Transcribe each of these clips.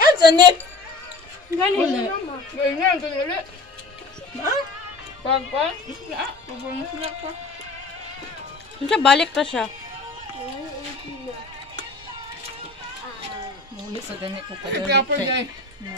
Ah, sanip! Gani. Ganyan, ganyan. Pagpan. Siya balik ta siya. Muli sa ganit ko Kaya kagalit po kay. dyan.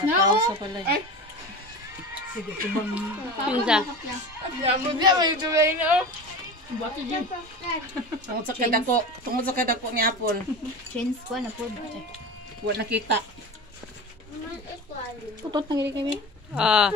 Nakausa pala. Ay. Sige, tubang. Pinsa. Kaya po dyan, may tuloy na oh. Tungod sa kadako ni Apple. Chains ko na po. Wa nakita. Putot na gini kami. Ah.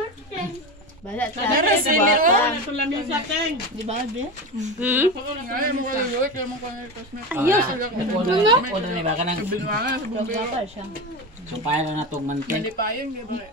Bala sa Dara sa meron. Ito lang yung sateng. Di ba, be? Ngayon, mo kayo yun, kaya mo kayo Ayos. Order ni baka nang Binuangan sa bumbero. Gapa siya. sumpay na natong mantin. Nalipayon, di ba?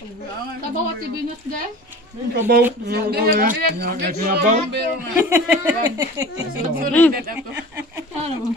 Binuangan. Tabaw at ibinot, guys. Kabaw. Sabaw. Bumbero nga. Sulit ako.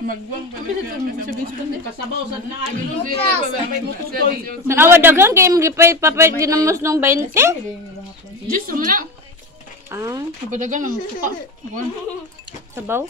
Magbuang pa rin. Kasabaw sa naayo. Nanawa dagang kay magipay papayt ginamos nung 20. Diyos, mo na. Ah, Kapadagan ang suka. sabaw.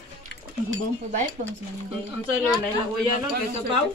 Pabayat pang sa Monday. Ang salo na ilaguya no kay sabaw.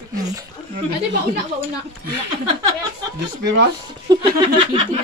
Ate, bauna. Dispiras.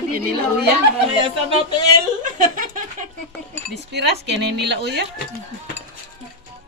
Nila uya. Kaya sabaw tel. Dispiras kay nila uya.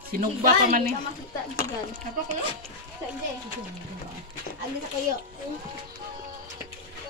Sinugba pa man ni. Makita gigan. Apa ko? Sa ide. Agi sa kayo.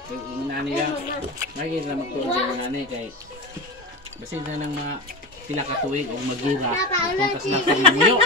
Yung nani ya. Lagi na magtuon sa mga nani kay basin na ng mga pila ka tuig o magira. Kontas na kamuyo.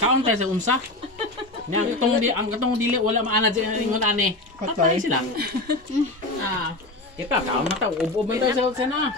Kaon tayo sa unsa. Nya ang katong dili wala maanad sa ingon ani. Patay sila. Kita kaon na ta ubo man tayo sa na.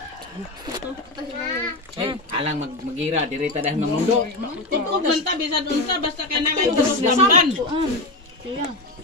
Alang magira direta dahil mamundo. Tugog man ta bisan unsa basta kay nangay tulog lamban.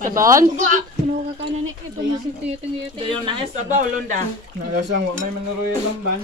Sabon. Pinuha ka na ni. Ito mo si Tingit. Dayon na sabaw londa. Nalasang wa may manuroy lang ban.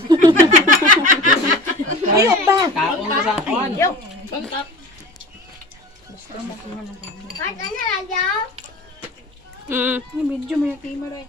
Ayok ba? Kaon na sa kaon. Yung video mo yung camera eh.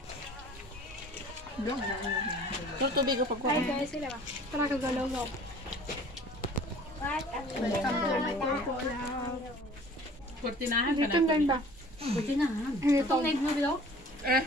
Yung tubig ko pagkuha. Guys, sila ba? Tara ka galaw mo. Kurtinahan ka Itong na. lang ba? Kurtinahan. Itong live mo bitaw?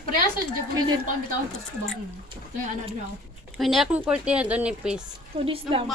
Parehas sa Japan pa ang bitaw tapos kubang. Kaya ano din ako. Hindi akong kurtihan doon ni Pis. So this lang.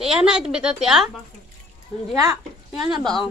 Tiya na ito bitaw tiya? Hindi ha. Yan na ba oh?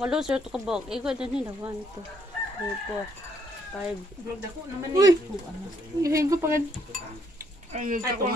Walo sir to kabog. Igo doon nila. 1, 2, 3, 4, 5. Vlog dako naman Uy! ni. Ihayin ko pagad. Ay, ko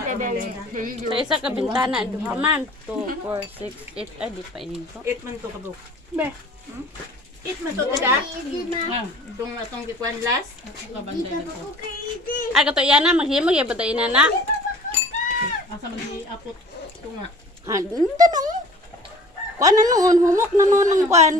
Sa isa ka bintana, duha man. 2, 4, 6, 8. Ay, di pa inigo. 8 man to kabuk. Be. 8 man to tada. Itong gikuan last. Kabantay na ko. Ay, kato yan na. Maghimog yan ba tayo na na? Asa mag-iapot ito nga. Ah, tanong. Kuan na noon. Humok na noon ang kuan.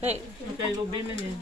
Okay. Kay Ruben na niya.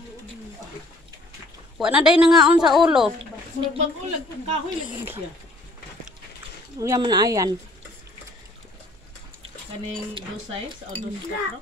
Kuan na day nangaon sa ulo. Nagbagulag kahoy lagi siya. Uya man ayan. Kaning 2 size o 2 4.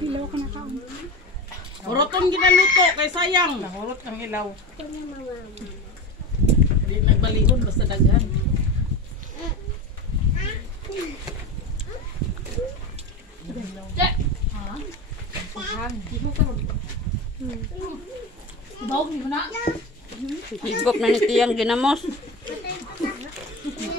Hilaw ka na kaon. Uroton ginaluto kay sayang. Nahurot ang ilaw. Di nagbalihon basta daghan. Bawag mo na. Higop na ni tiyang ginamos.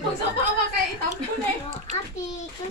Kung sa pawa kay itampo na eh.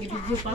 Ibigyo pa.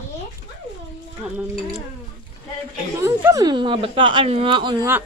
Mga bataan ngaon nga.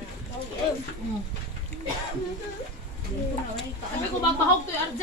Ano ko bang bahog to RJ?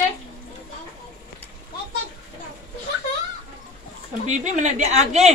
Ang bibi man na di age.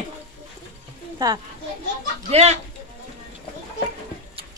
Ta. Di.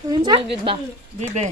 Good ba? Bibi.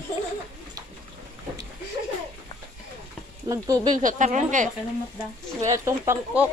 Magtubig sa tarong kay. Wala itong pangkok.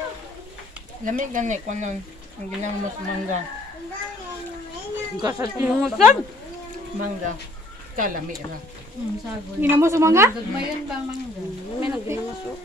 Lamig gani ko nun. Ang ginamos mangga. Gasat yung musab. Mangga. Kalami na. Gina mo sumanga? Mayon bang mangga? May nagginamos o.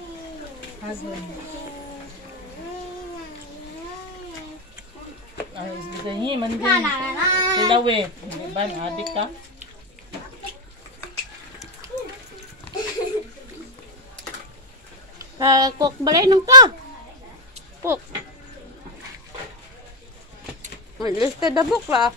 Ay, isbigahi man din. Silawe. Hindi ba? Adik ka? Kuk, balay nung ka. Kuk. Liste dabok lah.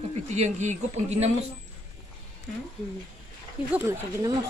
Kapiti yung higop, ang ginamos. Higop na sa ginamos.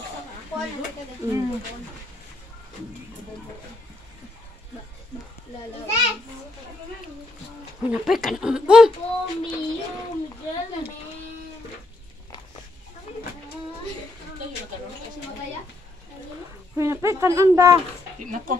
Napay ka na. Napay ka na da. Nako.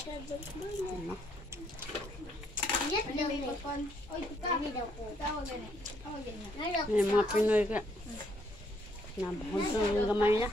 May mga Pinoy ka. Nabakon sa gamay na.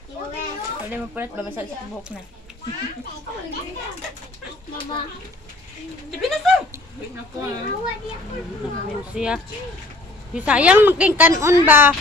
Pwede mo pulit, babasa sa buhok na. Ayun siya. Sayang magking kanon ba?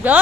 Jo.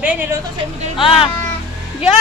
Ben, niluto sa imo dali. Ah. Jo.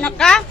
Naka?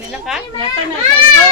Nila ka? Yato na sa iyo.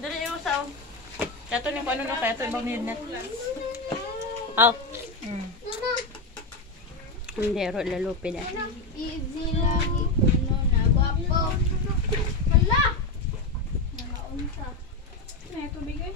Dali iyo sa. Yato ni ano na kaya to ibang nilnet. Aw. Hindi ro lalupi na. Easy lagi kuno na guwapo. Hala. Nakaunsa. May tubig eh.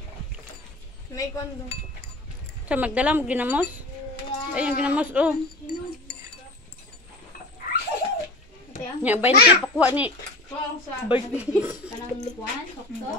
May kondo. Sa magdala mo ginamos? Ayun ginamos oh. Nya 20 pakuha ni. Kanang kuan, sokto.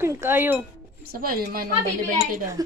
Kin kayo. Sabay, man ang bali-bali daw.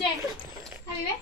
Check. Habi be?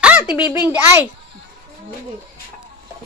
Ah, tibibing di ay.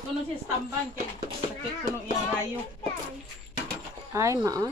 Kuno siya stamban kay sakit kuno iyang rayo. Ay, maa.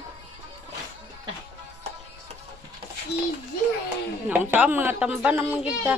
Easy. Naon sa mga tamban naman kita.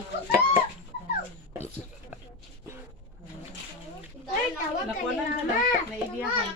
Nakuha na sila. Naidiyahan.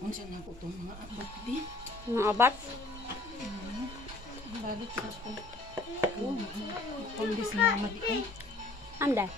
Unsa na ko tong mga abot di. Mga abat. Bagit sa ko. Kondis mama di ay. Anda.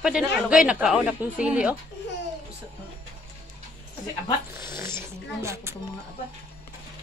Pwede na agay nakaon akong sili oh. Kasi abat. Una ko tong mga abat.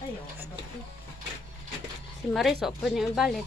Ayo, abat. Si Maris oh, pwede yung balik.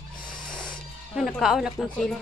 Ay, nakaon akong sili.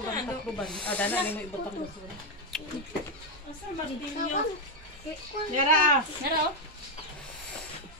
Dana ni mo ibutang mo sila. Nara.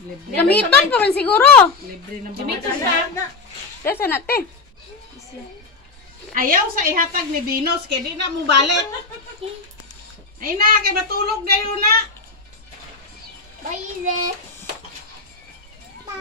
Gamiton pa man siguro. Libre ng mga. Desa natin. Ayaw sa ihatag ni Dinos, kaya di na mo balik. Ay na, kay matulog na yun na. Bye.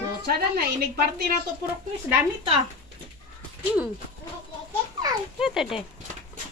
O, sana na, inig party na to puro quiz. Dami ta. Ito de.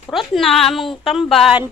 Rot na among tamban.